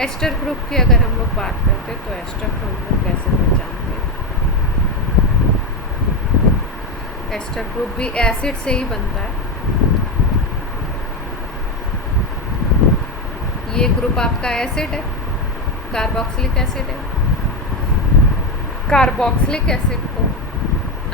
Ester group की अगर हम लोग बात करते हैं तो एस्टर को हम लोग कैसे पहचानते हैं? एस्टर ग्रुप भी एसिड से ही बनता है। ये ग्रुप आपका एसिड है, कार्बोक्सिलिक एसिड है। कार्बोक्सिलिक एसिड को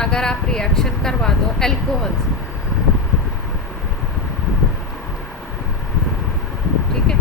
अगर आप रिएक्शन करवा दो अल्कोहल से, ठीक है,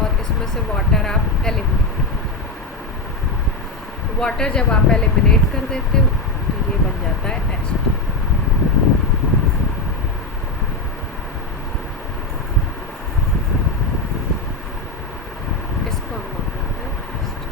और इसमें से वाटर आप एलिमिनेट, वाटर जब आप एलिमिनेट कर देते हो तो ये बन जाता है एसिड। इसको हम लोग बोलते हैं एसिड।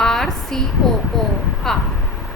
RCOO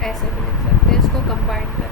ऐसे भी लिख सकते हैं इसको कंबाइन कर।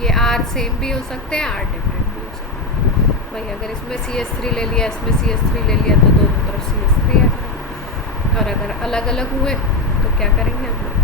ये R सेम भी हो सकते हैं, R डिफरेंट भी हो सकते हैं। भाई अगर इसमें CH3 ले लिया, इसमें CH3 ले लिया तो दोनों तरफ CH3 आ जाएगा। और अगर अलग अलग हुए तो क्या करेंगे हम लोग?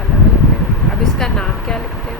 अलग अलग लेंगे। अब इसका नाम क्या लिखते हैं?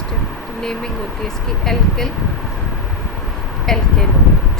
तो नेमिंग होती है इसकी एल्किल एल्केनोइड।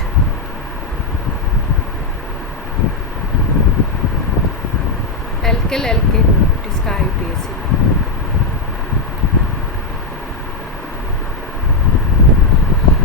एल्किल एल्केनोइड इसका IUPAC।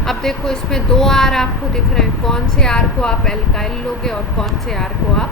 अब देखो इसमें 2 R आपको दिख रहे हैं, कौन से R को आप एल्काइल लोगे और कौन से R को आप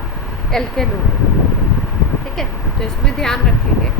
एल्केन लोगे, ठीक है। तो इसमें ध्यान रखेंगे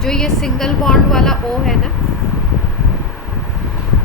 जो ये सिंगल बॉन्ड वाला O है ना,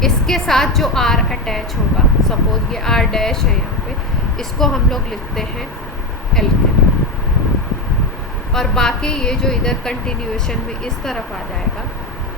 इसके साथ जो R अटैच होगा, सपोज ये R डैश है यहाँ पे, इसको हम लोग लिखते हैं एल्केन। और बाकी ये जो इधर कंटिन्यूएशन में इस तरफ आ जाएगा,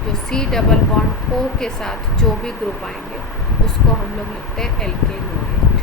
जो C डबल बॉन्ड O के साथ जो भी ग्रुप आएंगे उसको हम लोग लिखते हैं एल्केनोइड।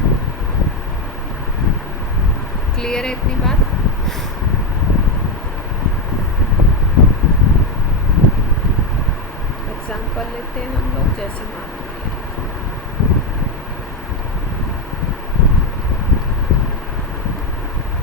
क्लियर है इतनी बात? एग्जाम्पल लेते हैं हम लोग, जैसे मान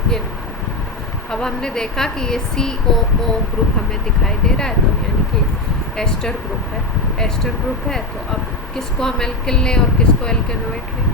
ये, अब हमने देखा कि ये COO ग्रुप हमें दिखाई दे रहा है, तो यानी कि एस्टर ग्रुप है। एस्टर ग्रुप है तो अब किसको हम एल्किल लें और किसको एल्केनोइड लें?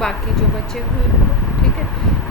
बाकी जो बचे हुए हैं, ठीक है।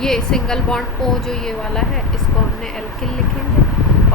ये सिंगल बॉन्ड O जो ये वाला है, इसको हमने एल्किल लिखेंगे,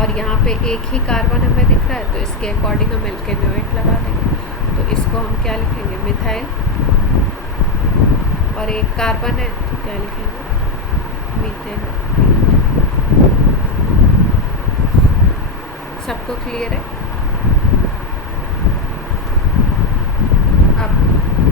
और यहाँ पे एक ही कार्बन हमें दिख रहा है तो इसके अकॉर्डिंग हम एल्केनोइड लगा देंगे। तो इसको हम क्या लिखेंगे? मिथाइल। और एक कार्बन है तो क्या लिखेंगे? मीथेन। सबको क्लियर है? अब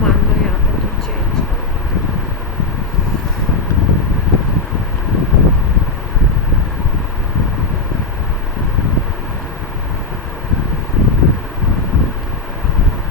मान लो यहाँ पे तो चेंज,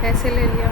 ऐसे ले लिया।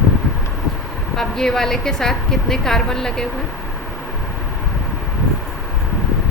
अब ये वाले के साथ कितने कार्बन लगे हुए हैं?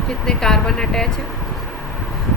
कितने कार्बन अटैच है?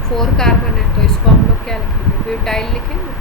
4 कार्बन है, तो इसको हम लोग क्या लिखेंगे? ब्यूटाइल लिखेंगे।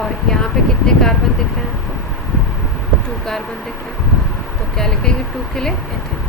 और यहाँ पे कितने कार्बन दिख रहे हैं आपको? 2 कार्बन दिख रहे हैं, तो क्या लिखेंगे? 2 के लिए एथेनॉल।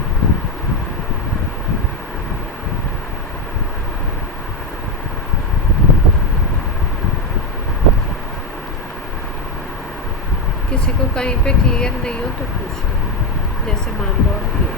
किसी को कहीं पे क्लियर नहीं हो तो पूछ लो, जैसे मान लो अब ये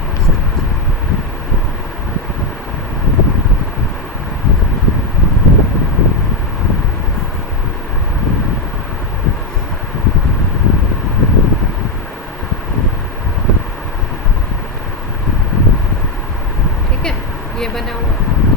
ठीक है, ये बना हुआ।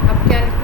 अब क्या लिखें?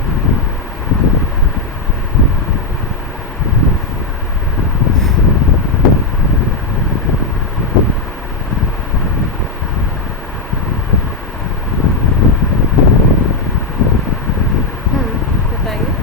बताइए।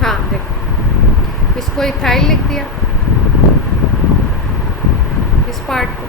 हाँ देखो, इसको इथाइल लिख दिया, पार्ट को।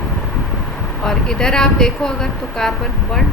और इधर आप देखो अगर तो कार्बन 1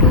2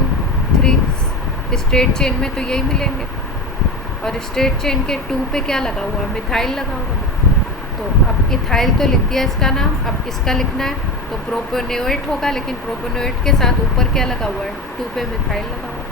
3 स्ट्रेट चेन में तो यही मिलेंगे, और स्ट्रेट चेन के 2 पे क्या लगा हुआ है, मिथाइल लगा हुआ है। तो अब इथाइल तो लिख दिया इसका नाम, अब इसका लिखना है तो प्रोपेनोएट होगा, लेकिन प्रोपेनोएट के साथ ऊपर क्या लगा हुआ है, 2 पे मिथाइल लगा हुआ है।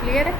क्लियर है?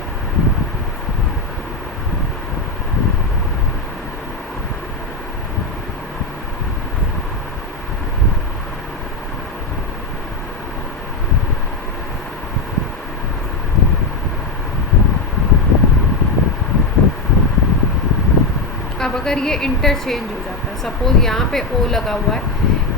अब अगर ये इंटरचेंज हो जाता है, सपोज यहाँ पे O लगा हुआ है,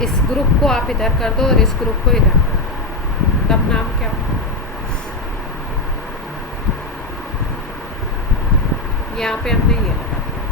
इस ग्रुप को आप इधर कर दो और इस ग्रुप को इधर कर दो, तब नाम क्या होगा? यहाँ पे हमने ये लगा दिया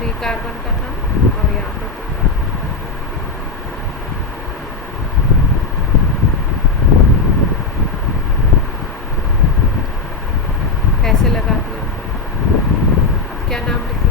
3 कार्बन का था, और यहाँ पे 2 कार्बन। ऐसे लगा दिया। अब क्या नाम लिखें?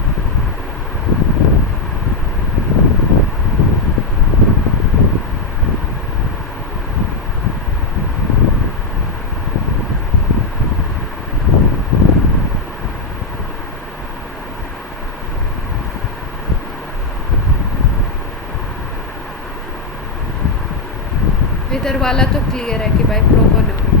इधर वाला तो क्लियर है कि भाई प्रोपेनोएट,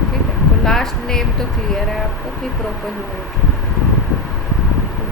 ठीक है। तो लास्ट नेम तो क्लियर है आपको कि प्रोपेनोएट,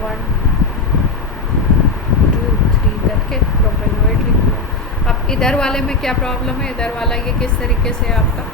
1 2 3 करके प्रोपेनोएट लिख लो। अब इधर वाले में क्या प्रॉब्लम है, इधर वाला ये किस तरीके से आपका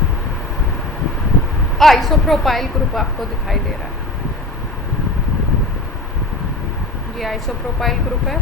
आइसोप्रोपाइल ग्रुप आपको दिखाई दे रहा है, ये आइसोप्रोपाइल ग्रुप है।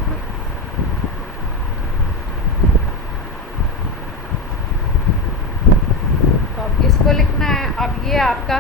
तो अब इसको लिखना है। अब ये आपका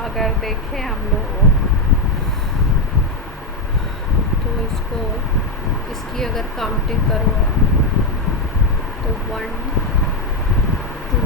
अगर देखें हम लोग तो इसको, इसकी अगर काउंटिंग करो आप तो 1 2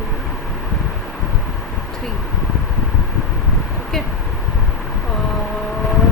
3, ठीक है। और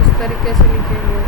इस तरीके से लिखेंगे,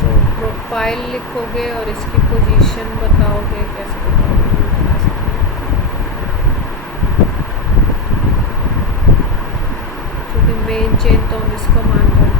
तो प्रोफाइल लिखोगे और इसकी पोजीशन बताओगे, कैसे बताओगे बता सकते हैं, क्योंकि मेन चेन तो हम इसको मान रहे हैं।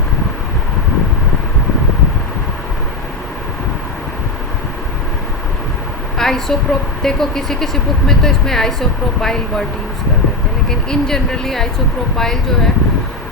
आइसोप्रोप देखो, किसी किसी बुक में तो इसमें आइसोप्रोपाइल वर्ड यूज़ कर देते हैं, लेकिन इन जनरली आइसोप्रोपाइल जो है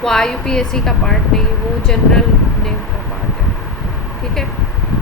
वो IUPAC का पार्ट नहीं है, वो जनरल नेम का पार्ट है, ठीक है।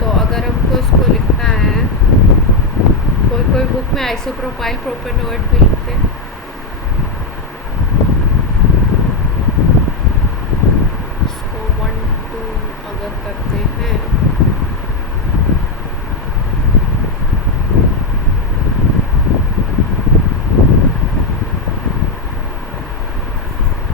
तो अगर हमको इसको लिखना है, कोई कोई बुक में आइसोप्रोपाइल प्रोपेनोएट भी लिखते हैं। इसको 1 2 अगर करते हैं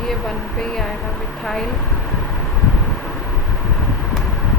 ये 1 पे ही आएगा, मिथाइल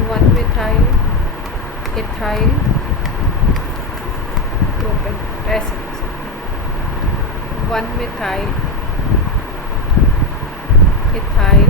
1 मिथाइल इथाइल प्रोपेन, ऐसे 1 मिथाइल इथाइल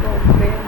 प्रोपेन।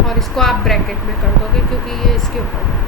और इसको आप ब्रैकेट में कर दोगे क्योंकि ये इसके ऊपर है,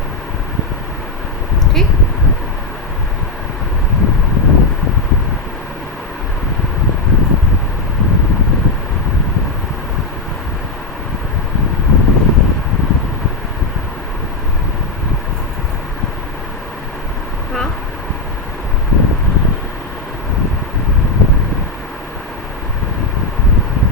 ठीक।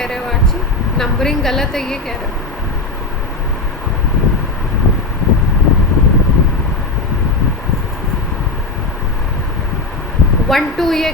कह रहे हो आची? नंबरिंग गलत है ये कह रहे हो? 1 2 ये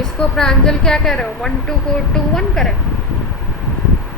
इसको प्रांजल क्या कह रहे हो? 1 2 को 2 1 करें?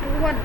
2 1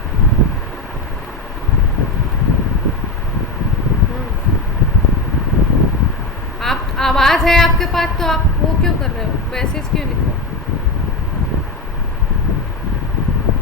आप आवाज़ है आपके पास तो आप वो क्यों कर रहे हो? मैसेज क्यों लिख रहे हो?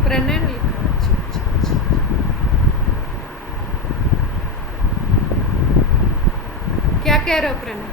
प्रणय ने लिखा है। अच्छा अच्छा अच्छा। क्या कह रहे हो प्रणय?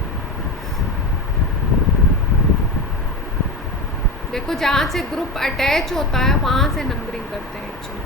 देखो जहाँ से ग्रुप अटैच होता है वहाँ से नंबरिंग करते हैं एक्चुअली।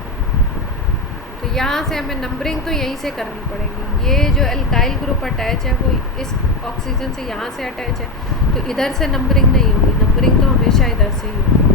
तो यहाँ से हमें नंबरिंग तो यहीं से करनी पड़ेगी। ये जो एल्काइल ग्रुप अटैच है वो इस ऑक्सीजन से यहाँ से अटैच है, तो इधर से नंबरिंग नहीं होगी। नंबरिंग तो हमेशा इधर से ही होगी।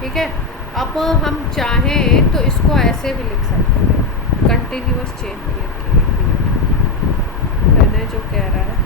ठीक है, अब हम चाहें तो इसको ऐसे भी लिख सकते हैं, कंटिन्यूअस चेन में लिखेंगे। मैंने जो कह रहा है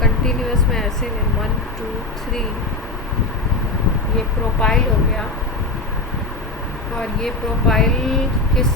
कंटिन्यूअस में ऐसे में 1 2 3 ये प्रोपाइल हो गया, और ये प्रोपाइल किस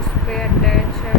उस पे अटैच है?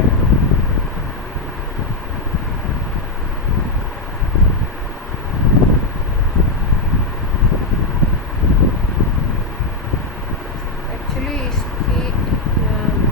एक्चुअली इसकी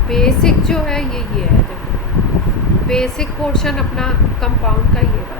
बेसिक जो है ये है। देखो बेसिक पोर्शन अपना कंपाउंड का ये वाला,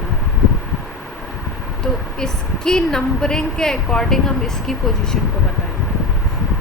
तो इसकी नंबरिंग के अकॉर्डिंग हम इसकी पोजीशन को बताएंगे।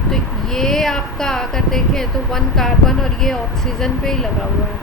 तो ये आपका अगर देखें तो 1 कार्बन और ये ऑक्सीजन पे ही लगा हुआ है,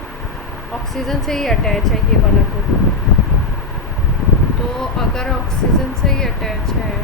ऑक्सीजन से ही अटैच है ये वाला ग्रुप। तो अगर ऑक्सीजन से ही अटैच है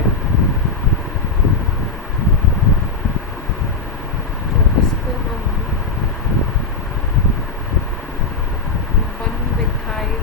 तो इसको हम 1 मिथाइल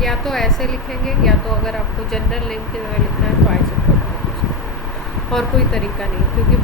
या तो ऐसे लिखेंगे, या तो अगर आपको जनरल नेम की तरह लिखना है तो आइसोप्रोपाइल, और कोई तरीका नहीं। क्योंकि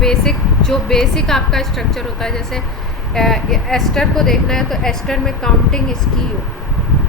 बेसिक आपका स्ट्रक्चर होता है, जैसे एस्टर को देखना है तो एस्टर में काउंटिंग इसकी हो,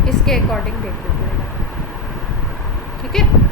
इसके अकॉर्डिंग देखना पड़ेगा। ठीक है,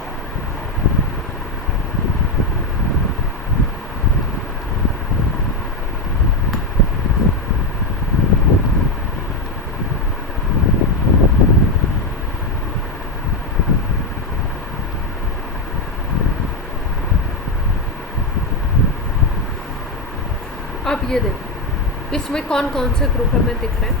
अब ये देखो इसमें कौन कौन से ग्रुप हमें दिख रहे हैं।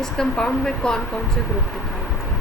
इस कंपाउंड में कौन कौन से ग्रुप दिखाए गए?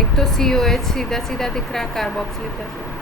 एक तो COH सीधा सीधा दिख रहा है, कार्बोक्सिलिक एसिड,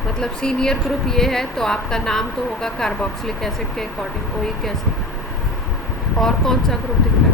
मतलब सीनियर ग्रुप ये है, तो आपका नाम तो होगा कार्बोक्सिलिक एसिड के अकॉर्डिंग ओइक एसिड। और कौन सा ग्रुप दिख रहा है?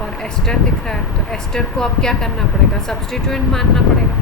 और एस्टर दिख रहा है। तो एस्टर को अब क्या करना पड़ेगा? सब्स्टिट्यूएंट मानना पड़ेगा।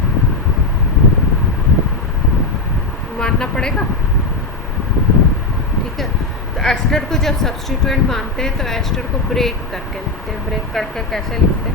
ठीक है, तो एस्टर को जब सब्स्टिट्यूएंट मानते हैं तो एस्टर को ब्रेक करके लिखते हैं। ब्रेक करके कैसे लिखते हैं?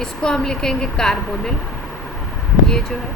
इसको हम लिखेंगे कार्बोनिल, ये जो है,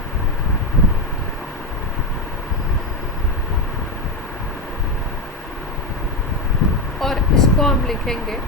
और इसको हम लिखेंगे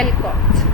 एल्कोक्स।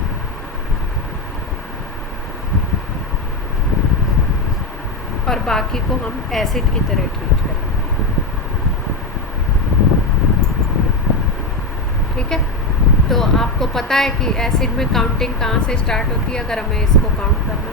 और बाकी को हम एसिड की तरह ट्रीट करेंगे। ठीक है, तो आपको पता है कि एसिड में काउंटिंग कहाँ से स्टार्ट होती है। अगर हमें इसको काउंट करना,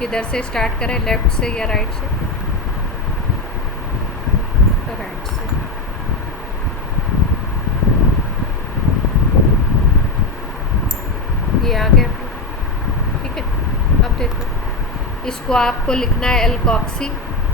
किधर से स्टार्ट करें, लेफ्ट से या राइट से? ये आ गया। ठीक है, अब देखो इसको आपको लिखना है एल्कोक्सी।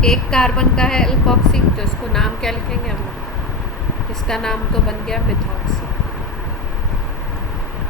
एक कार्बन का है एल्कोक्सी, तो इसको नाम क्या लिखेंगे हम लोग? इसका नाम तो बन गया मिथॉक्सी।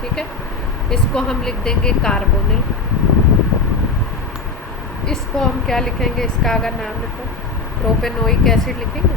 ठीक है, इसको हम लिख देंगे कार्बोनिल। इसको हम क्या लिखेंगे? इसका अगर नाम लिखो प्रोपेनोइक एसिड लिखेंगे।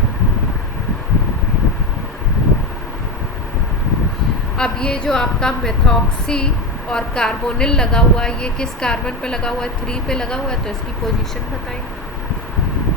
अब ये जो आपका मेथॉक्सी और कार्बोनिल लगा हुआ है, ये किस कार्बन पे लगा हुआ है? 3 पे लगा हुआ है, तो इसकी पोजीशन बताएंगे।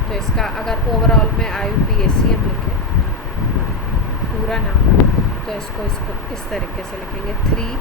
तो इसका अगर ओवरऑल में IUPAC हम लिखें पूरा नाम, तो इसको इस तरीके से लिखेंगे 3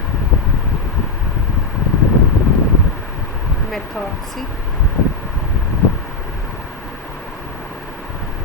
methoxy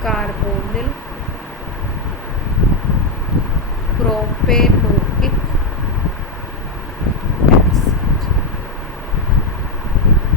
carbonyl propanoic acid.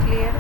Clear?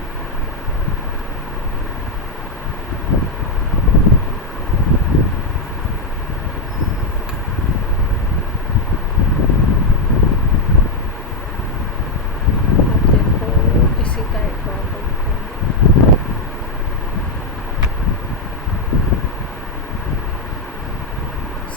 अब देखो इसी का एक और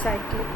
साइक्लिक।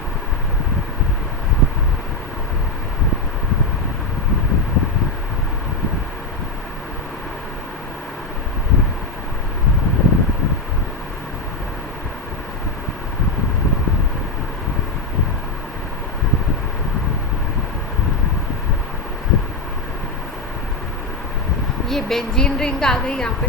ये बेंजीन रिंग आ गई यहाँ पे।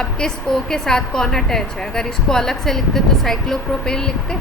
अब इस O के साथ कौन अटैच है? अगर इसको अलग से लिखते तो साइक्लोप्रोपेन लिखते।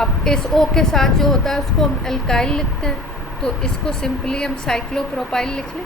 अब इस O के साथ जो होता है उसको हम एल्काइल लिखते हैं, तो इसको सिंपली हम साइक्लोप्रोपाइल लिख लें।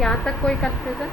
यहाँ तक कोई कंफ्यूजन?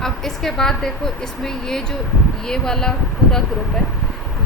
अब इसके बाद देखो इसमें ये वाला पूरा ग्रुप है,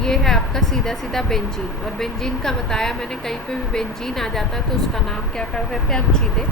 ये है आपका सीधा सीधा बेंजीन। और बेंजीन का बताया मैंने, कहीं पे भी बेंजीन आ जाता है तो उसका नाम क्या कर देते हैं हम? सीधे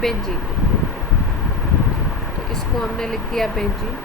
बेंजीन। तो इसको हमने लिख दिया बेंजीन।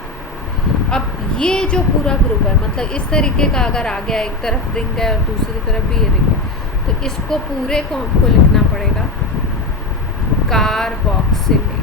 अब ये जो पूरा ग्रुप है, मतलब इस तरीके का अगर आ गया, एक तरफ रिंग है और दूसरी तरफ भी ये रिंग है, तो इसको पूरे को हमको लिखना पड़ेगा कार्बोक्सिलेट।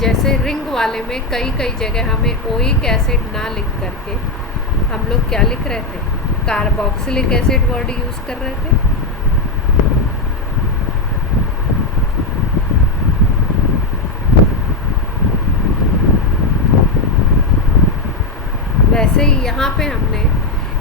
जैसे रिंग वाले में कई जगह हमें ओइक एसिड ना लिख करके हम लोग क्या लिख रहे थे? कार्बोक्सिलिक एसिड वर्ड यूज़ कर रहे थे। वैसे ही यहाँ पे हमने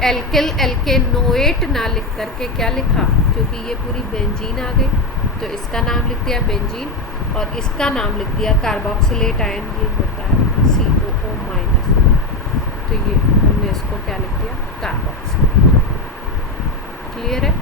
एल्किल एल्केनोएट ना लिख करके क्या लिखा? क्योंकि ये पूरी बेंजीन आ गई, तो इसका नाम लिख दिया बेंजीन और इसका नाम लिख दिया कार्बोक्सिलेट आयन। ये होता है COO-। तो ये हमने इसको क्या लिख दिया? कार्बोक्सिलेट। क्लियर है?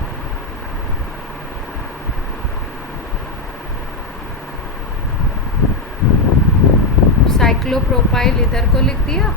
साइक्लोप्रोपाइल इधर को लिख दिया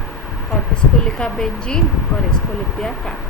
और इसको लिखा बेंजीन और इसको लिख दिया कार्बोक्सिलेट।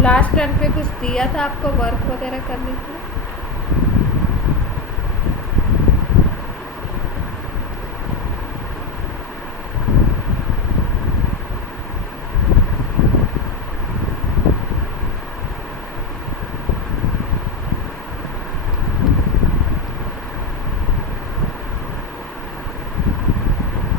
लास्ट टर्न पे कुछ दिया था आपको वर्क वगैरह करने के लिए?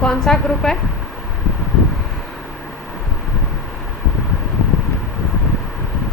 कौन सा ग्रुप है?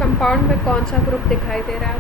कंपाउंड में कौन सा ग्रुप दिखाई दे रहा है?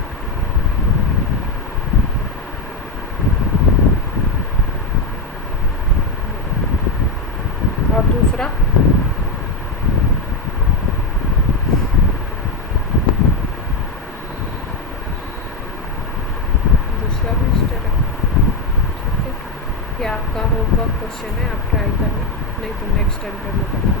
ये आपका होमवर्क क्वेश्चन है, आप ट्राई करना, नहीं तो नेक्स्ट टाइम पे मैं बताऊँ।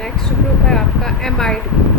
नेक्स्ट ग्रुप है आपका एमाइड ग्रुप।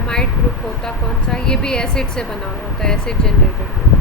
एमाइड ग्रुप होता कौन सा, ये भी एसिड से बना हुआ होता है, acid generated group,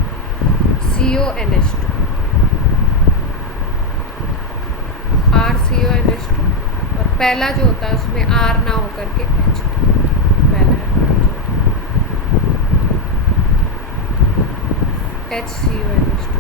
CONH2, RCONH2, और पहला जो होता है उसमें R ना होकर के H, पहला HCONH2।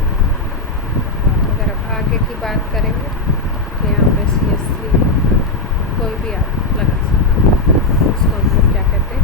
अगर आप आगे की बात करेंगे तो यहाँ पे CH3, कोई भी आप लगा सकते हैं, इसको हम लोग क्या कहते हैं,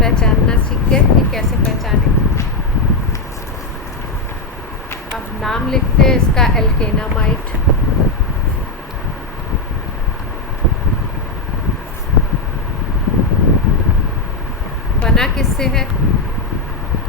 पहचानना सीख गए कि कैसे पहचानें। अब नाम लिखते हैं इसका, एल्केनामाइड। बना किससे है,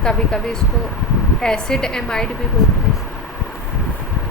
कभी कभी इसको एसिड एमाइड भी बोलते हैं।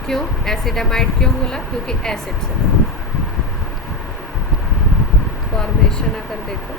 क्यों एसिड एमाइड क्यों बोला, क्योंकि एसिड से फॉर्मेशन अगर देखो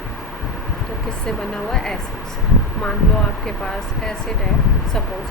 तो किससे बना हुआ है, एसिड से। मान लो आपके पास एसिड है, सपोज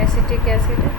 एसिटिक एसिड है,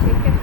ठीक है,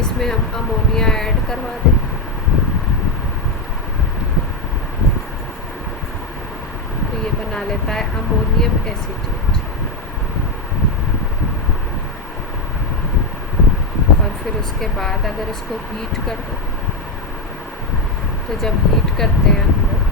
इसमें हम अमोनिया ऐड करवा दें, तो ये बना लेता है अमोनियम एसीटेट। और फिर उसके बाद अगर इसको हीट कर दो, तो जब हीट करते हैं हम लोग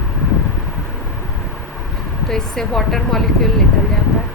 तो इससे वाटर मॉलिक्यूल निकल जाता है,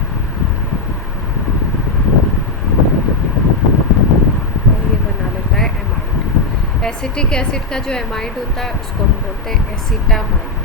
और ये बना लेता है एमाइड। एसिटिक एसिड का जो एमाइड होता है उसको हम बोलते हैं एसिटामाइड।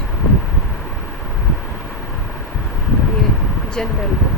ये जनरल है,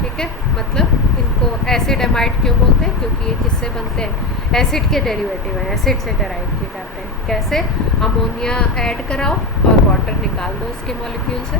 ठीक है, मतलब इनको एसिड एमाइड क्यों बोलते हैं, क्योंकि ये किससे बनते हैं, एसिड के डेरिवेटिव हैं, एसिड से डेराइव किए जाते हैं। कैसे, अमोनिया ऐड कराओ और वाटर निकाल दो इसके मॉलिक्यूल से,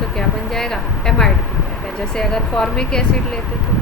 तो क्या बन जाएगा, एमाइड बन जाएगा। जैसे अगर फॉर्मिक एसिड लेते तो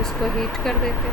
इसको हीट कर देते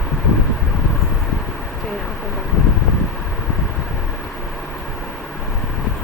तो यहाँ पर बन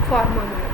फॉर्मामाइड।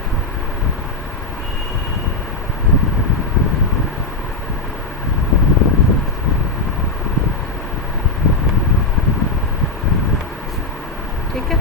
ठीक है,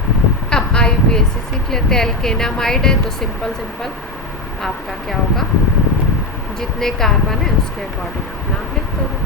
अब IUPAC सीख लेते हैं। एल्केनामाइड है तो सिंपल आपका क्या होगा, जितने कार्बन है उसके अकॉर्डिंग आप नाम लिख दोगे।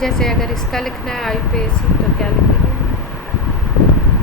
जैसे अगर इसका लिखना है IUPAC तो क्या लिखेंगे,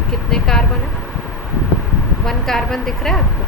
कितने कार्बन है, 1 कार्बन दिख रहा है आपको।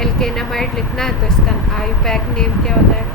एल्केनामाइड लिखना है तो इसका IUPAC नेम क्या हो जाएगा,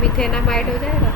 मिथेनामाइड हो जाएगा।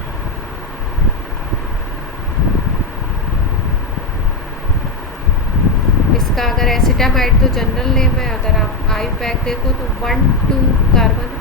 इसका अगर एसिटामाइड तो जनरल नेम है, अगर आप IUPAC देखो तो 1-2 कार्बन है,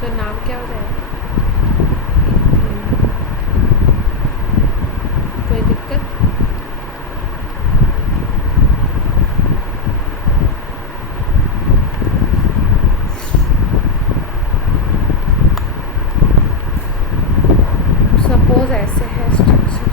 तो नाम क्या हो जाएगा, कोई दिक्कत, सपोज ऐसे है स्ट्रक्चर।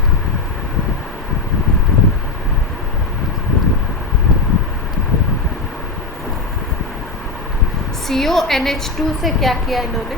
CONH2 से क्या किया इन्होंने,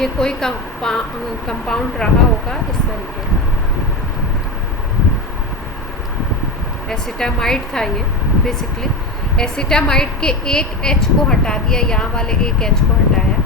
ये कोई कंपाउंड रहा होगा इस तरीके का, एसिटामाइड था ये बेसिकली। एसिटामाइड के एक H को हटा दिया, यहाँ वाले एक H को हटाया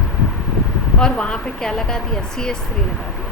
और वहाँ पे क्या लगा दिया, CH3 लगा दिया,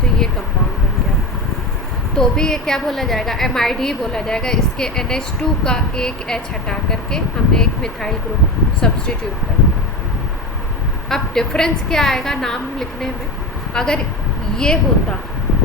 तो ये कंपाउंड बन गया। तो भी ये क्या बोला जाएगा, एमाइड ही बोला जाएगा। इसके NH2 का एक H हटा करके हमने एक मिथाइल ग्रुप सब्सटीट्यूट कर दिया। अब डिफरेंस क्या आएगा नाम लिखने में, अगर ये होता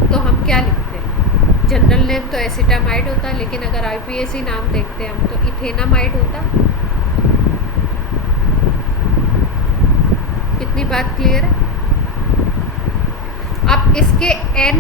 तो हम क्या लिखते, जनरल नेम तो एसिटामाइड होता, लेकिन अगर IUPAC नाम देखते हम तो इथेनामाइड होता। कितनी बात क्लियर है। अब इसके N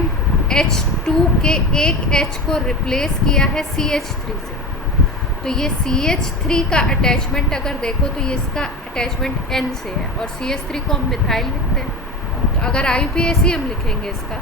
H2 के एक H को रिप्लेस किया है CH3 से। तो ये CH3 का अटैचमेंट अगर देखो तो ये इसका अटैचमेंट N से है और CH3 को हम मिथाइल लिखते हैं। तो अगर IUPAC हम लिखेंगे इसका,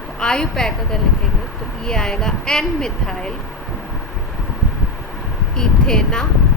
तो IUPAC अगर लिखेंगे तो ये आएगा N मिथाइल इथेनामाइड।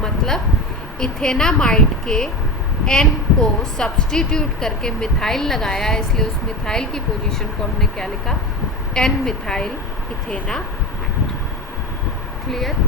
मतलब इथेनामाइड के N को सब्स्टिट्यूट करके मिथाइल लगाया है, इसलिए उस मिथाइल की पोजीशन को हमने क्या लिखा, N methyl ethanamide. Clear?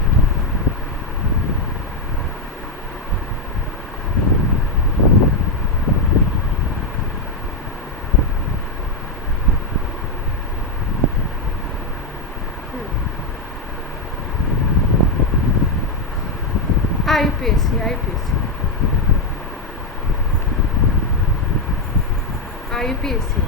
IUPAC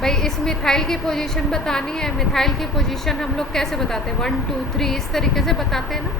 भाई इस मिथाइल की पोजीशन बतानी है। मिथाइल की पोजीशन हम लोग कैसे बताते हैं, 1 2 3 इस तरीके से बताते हैं ना।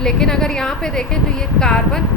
लेकिन अगर यहाँ पे देखें तो ये कार्बन,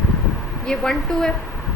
ये 1 2 है,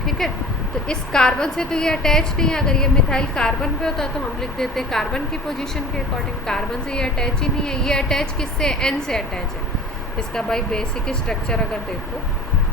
ठीक है। तो इस कार्बन से तो ये अटैच नहीं है। अगर ये मिथाइल कार्बन पे होता तो हम लिख देते कार्बन की पोजीशन के अकॉर्डिंग। कार्बन से ये अटैच ही नहीं है। ये अटैच किससे है, N से अटैच है। इसका भाई बेसिक स्ट्रक्चर अगर देखो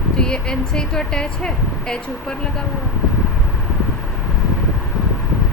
तो ये N से ही तो अटैच है, H ऊपर लगा हुआ है।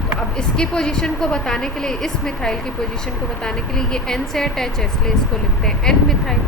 तो अब इसकी पोजीशन को बताने के लिए, इस मिथाइल की पोजीशन को बताने के लिए, ये N से अटैच है इसलिए इसको लिखते हैं N मिथाइल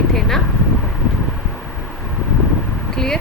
इथेनामाइड। क्लियर?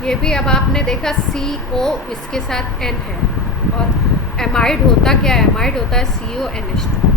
ये भी अब आपने देखा CO इसके साथ N है, और एमाइड होता क्या है, एमाइड होता है CONH2।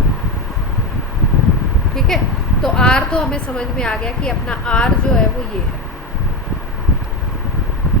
ठीक है, तो R तो हमें समझ में आ गया कि अपना R जो है वो ये है।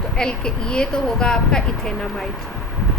तो ये तो होगा आपका इथेनामाइड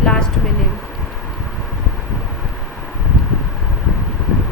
लास्ट में नेम।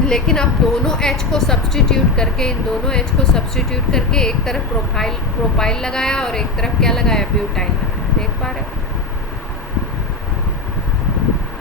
लेकिन अब दोनों H को सब्स्टिट्यूट करके, इन दोनों H को सब्स्टिट्यूट करके एक तरफ प्रोपाइल लगाया और एक तरफ क्या लगाया, ब्यूटाइल लगाया। देख पा रहे हो?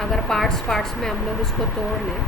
अगर पार्ट्स में हम लोग इसको तोड़ लें,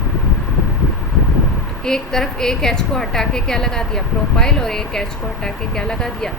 एक तरफ एक H को हटा के क्या लगा दिया, प्रोपाइल, और एक H को हटा के क्या लगा दिया,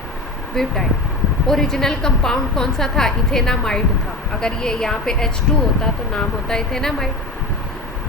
ब्यूटाइल। ओरिजिनल कंपाउंड कौन सा था, इथेनामाइड था। अगर ये यहाँ पे H2 होता तो नाम होता इथेनामाइड।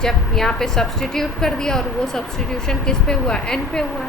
जब यहाँ पे सब्स्टिट्यूट कर दिया और वो सब्स्टिट्यूशन किस पे हुआ, N पे हुआ,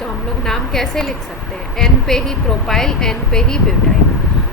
तो हम लोग नाम कैसे लिख सकते हैं, N पे ही प्रोपाइल, N पे ही ब्यूटाइल।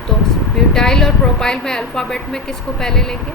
तो ब्यूटाइल और प्रोपाइल में अल्फ़ाबेट में किसको पहले लेंगे,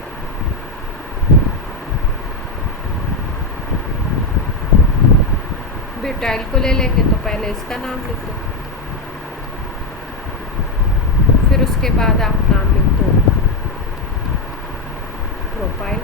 ब्यूटाइल को ले लेंगे। तो पहले इसका नाम लिख दो, फिर उसके बाद आप नाम लिख दो प्रोपाइल,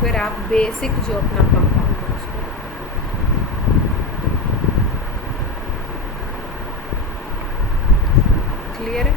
फिर आप बेसिक जो अपना कंपाउंड है उसको। क्लियर है?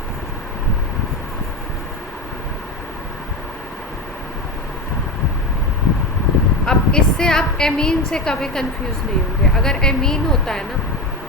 अब इससे आप एमीन से कभी कंफ्यूज नहीं होंगे। अगर एमीन होता है ना,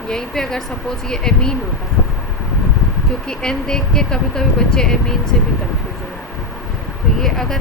यहीं पे अगर सपोज ये एमीन होता, क्योंकि N देख के कभी कभी बच्चे एमीन से भी कंफ्यूज हो जाते हैं। तो ये अगर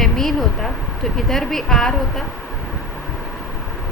एमीन होता तो इधर भी R होता,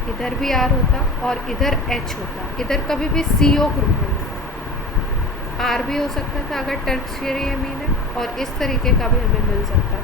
इधर भी R होता, और इधर H होता। इधर कभी भी CO ग्रुप नहीं होता। R भी हो सकता था अगर टर्शियरी एमीन है, और इस तरीके का भी हमें मिल सकता है।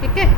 ठीक है,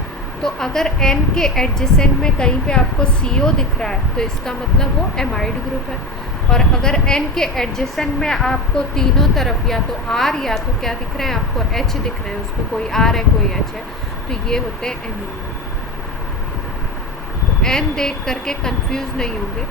तो अगर N के एडजेसेंट में कहीं पे आपको CO दिख रहा है तो इसका मतलब वो एमाइड ग्रुप है। और अगर N के एडजेसेंट में आपको तीनों तरफ या तो R या तो क्या दिख रहे हैं, आपको H दिख रहे हैं, उसमें कोई R है कोई H है, तो ये होते हैं एमीन। तो N देख करके कंफ्यूज नहीं होंगे।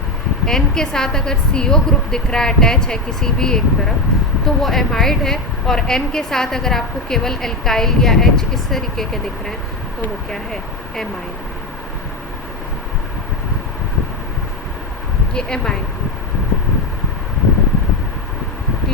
N के साथ अगर CO ग्रुप दिख रहा है, अटैच है किसी भी एक तरफ, तो वो एमाइड है। और N के साथ अगर आपको केवल एल्काइल या H इस तरीके के दिख रहे हैं तो वो क्या है, एमाइड। ये एमाइड।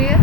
क्लियर?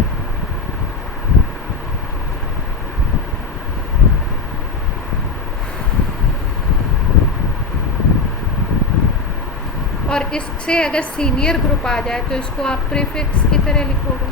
और इससे अगर सीनियर ग्रुप आ जाए तो इसको आप प्रीफिक्स की तरह लिखोगे।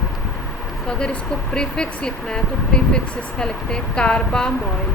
तो अगर इसको प्रीफिक्स लिखना है तो प्रीफिक्स इसका लिखते हैं कार्बामॉइल।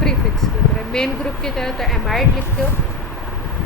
प्रीफिक्स की तरह मेन ग्रुप की तरह तो एमाइड लिखते हो,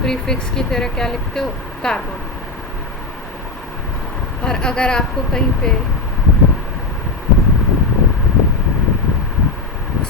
प्रीफिक्स की तरह क्या लिखते हो? कार्बन। और अगर आपको कहीं पे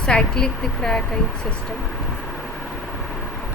साइक्लिक दिख रहा है कहीं सिस्टम,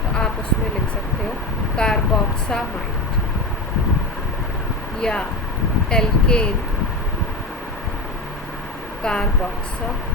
तो आप उसमें लिख सकते हो कार्बोक्सामाइड या एल्केन कार्बोक्सामाइड।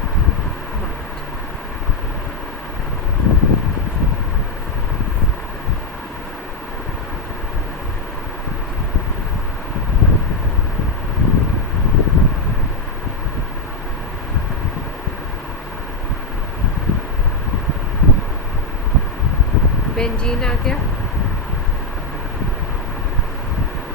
बेंजीन आ गया।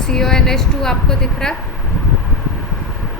CONH2 आपको दिख रहा है।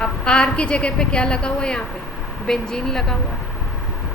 अब R की जगह पे क्या लगा हुआ है? यहाँ पे बेंजीन लगा हुआ है।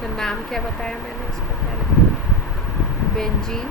तो नाम क्या बताया मैंने इसको? क्या लिखा? बेंजीन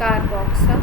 कार्बोक्सा।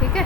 ठीक है।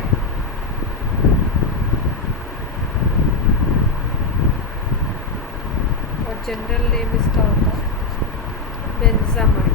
और जनरल नेम इसका होता है बेंजामाइड।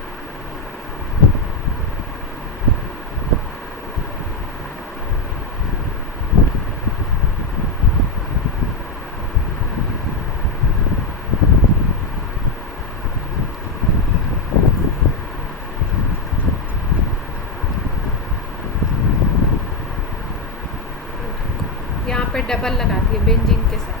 यहाँ पे डबल लगा दिए बेंजीन के साथ,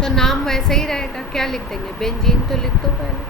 तो नाम वैसे ही रहेगा। क्या लिख देंगे? बेंजीन तो लिख दो पहले,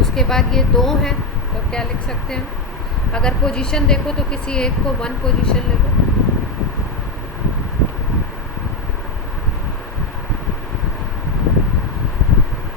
उसके बाद ये दो हैं तो क्या लिख सकते हैं? अगर पोजीशन देखो तो किसी एक को 1 पोजीशन ले लो।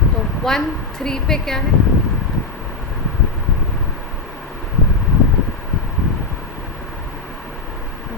तो 1 3 पे क्या है?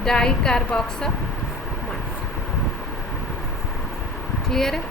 Die carboxamide. क्लियर है?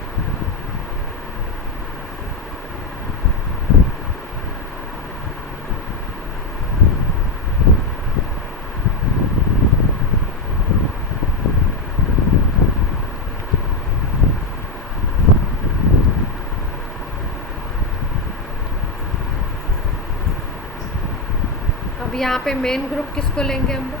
अब यहाँ पे मेन ग्रुप किसको लेंगे हम लोग?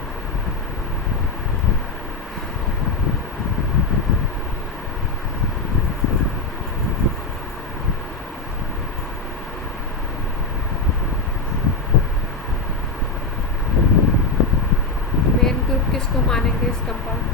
मेन ग्रुप किसको मानेंगे इस कंपाउंड?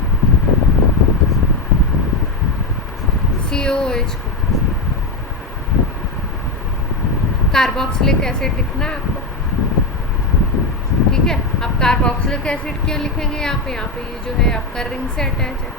COH को। कार्बोक्सिलिक एसिड लिखना है आपको। ठीक है। अब कार्बोक्सिलिक एसिड क्यों लिखेंगे यहाँ पे? ये जो है आपका रिंग से अटैच है,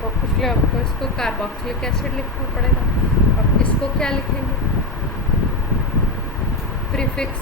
तो इसलिए आपको इसको कार्बोक्सिलिक एसिड लिखना पड़ेगा। अब इसको क्या लिखेंगे? प्रीफिक्स।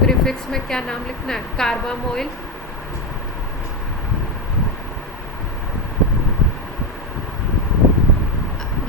प्रीफिक्स में क्या नाम लिखना है? कार्बामोइल।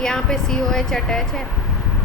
यहाँ पे COH अटैच है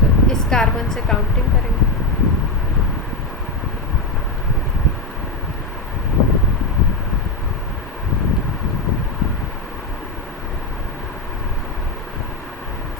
तो इस कार्बन से काउंटिंग करेंगे।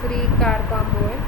Free carbamoyl.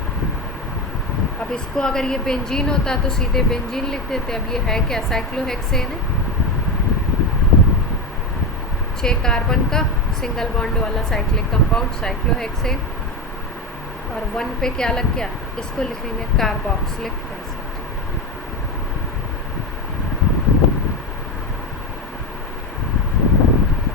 अब इसको अगर ये बेंजीन होता तो सीधे बेंजीन लिख देते। अब ये है क्या? साइक्लोहेक्सेन है। 6 कार्बन का सिंगल बॉन्ड वाला साइक्लिक कंपाउंड साइक्लोहेक्सेन। और 1 पे क्या लग गया? इसको लिखेंगे कार्बोक्सिलिक एसिड।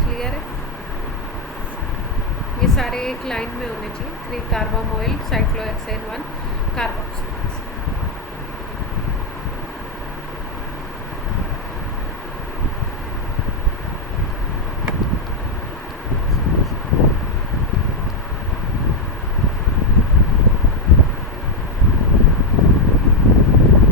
क्लियर है? एक लाइन में होने चाहिए, 3 carbamoyl cyclohexane 1 carboxylase.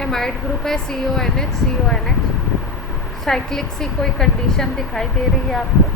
Amide group है CONH CONH। साइक्लिक सी कोई कंडीशन दिखाई दे रही है आपको,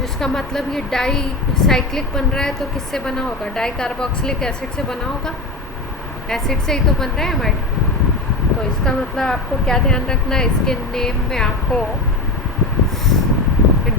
जिसका मतलब ये डाई साइक्लिक बन रहा है तो किससे बना होगा? डाई कार्बोक्सिलिक एसिड से बना होगा, एसिड से ही तो बन रहा है एमाइड। तो इसका मतलब आपको क्या ध्यान रखना है, इसके नेम में आपको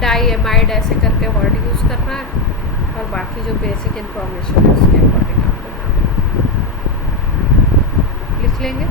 डाई एमाइड ऐसे करके वर्ड यूज़ करना है, और बाकी जो बेसिक इन्फॉर्मेशन है उसके अकॉर्डिंग आपको लिख लेंगे।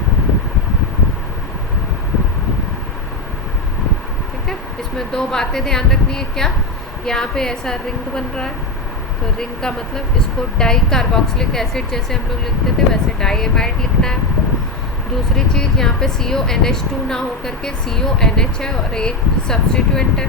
ठीक है, इसमें 2 बातें ध्यान रखनी है। क्या, यहाँ पे ऐसा रिंग बन रहा है, तो रिंग का मतलब इसको डाई कार्बोक्सिलिक एसिड जैसे हम लोग लिखते थे वैसे डाई एमाइड लिखना है आपको। दूसरी चीज़, यहाँ पे CONH2 ना हो करके CONH है और एक सब्स्टिट्यूएंट है,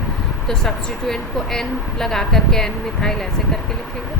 तो सब्स्टिट्यूएंट को N लगा करके N मिथाइल ऐसे करके लिखेंगे।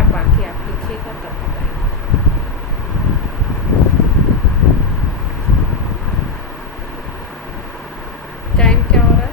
अब बाकी आप लिखिएगा तब बताएंगे। टाइम क्या हो रहा है?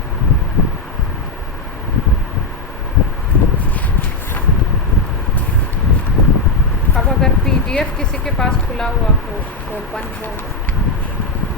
अब अगर PDF किसी के पास खुला हुआ हो, ओपन हो,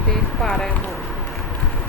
देख पा रहे हो,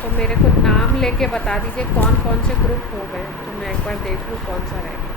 तो मेरे को नाम लेके बता दीजिए कौन कौन से ग्रुप हो गए, तो मैं एक बार देख लूँ कौन सा रहेगा।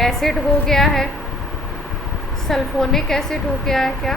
एसिड हो गया है, सल्फोनिक एसिड हो गया है, क्या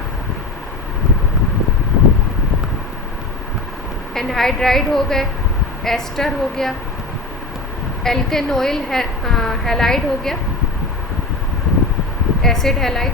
एनहाइड्राइड हो गए, एस्टर हो गया, एल्केनोइल हैलाइड हो गया, एसिड हैलाइड,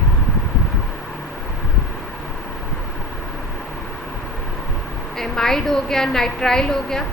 एमाइड हो गया, नाइट्राइल हो गया,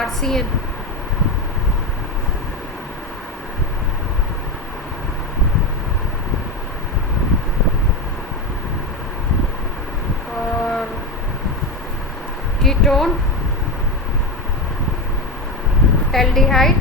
RCN, और कीटोन, एल्डिहाइड,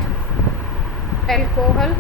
एल्कोहल,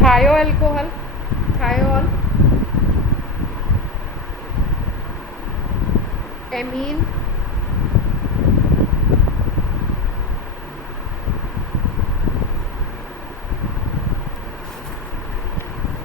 थायो एल्कोहल, थायोल, एमीन,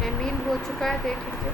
एमीन हो चुका है, देख लीजिए।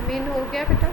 एमीन हो गया बेटा।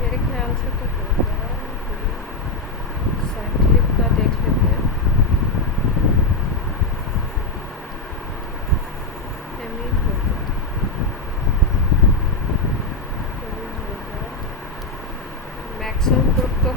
मेरे ख्याल से तो हो गया, साइक्लिक का देख लेते हैं। एमीन हो गया, एमीन हो गया, मैक्सिमम ग्रुप तो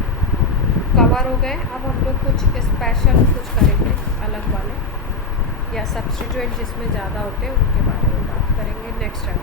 कवर हो गए। अब हम लोग कुछ स्पेशल कुछ करेंगे अलग वाले, या सब्स्टिट्यूएंट जिसमें ज़्यादा होते हैं उनके बारे में बात करेंगे नेक्स्ट टाइम।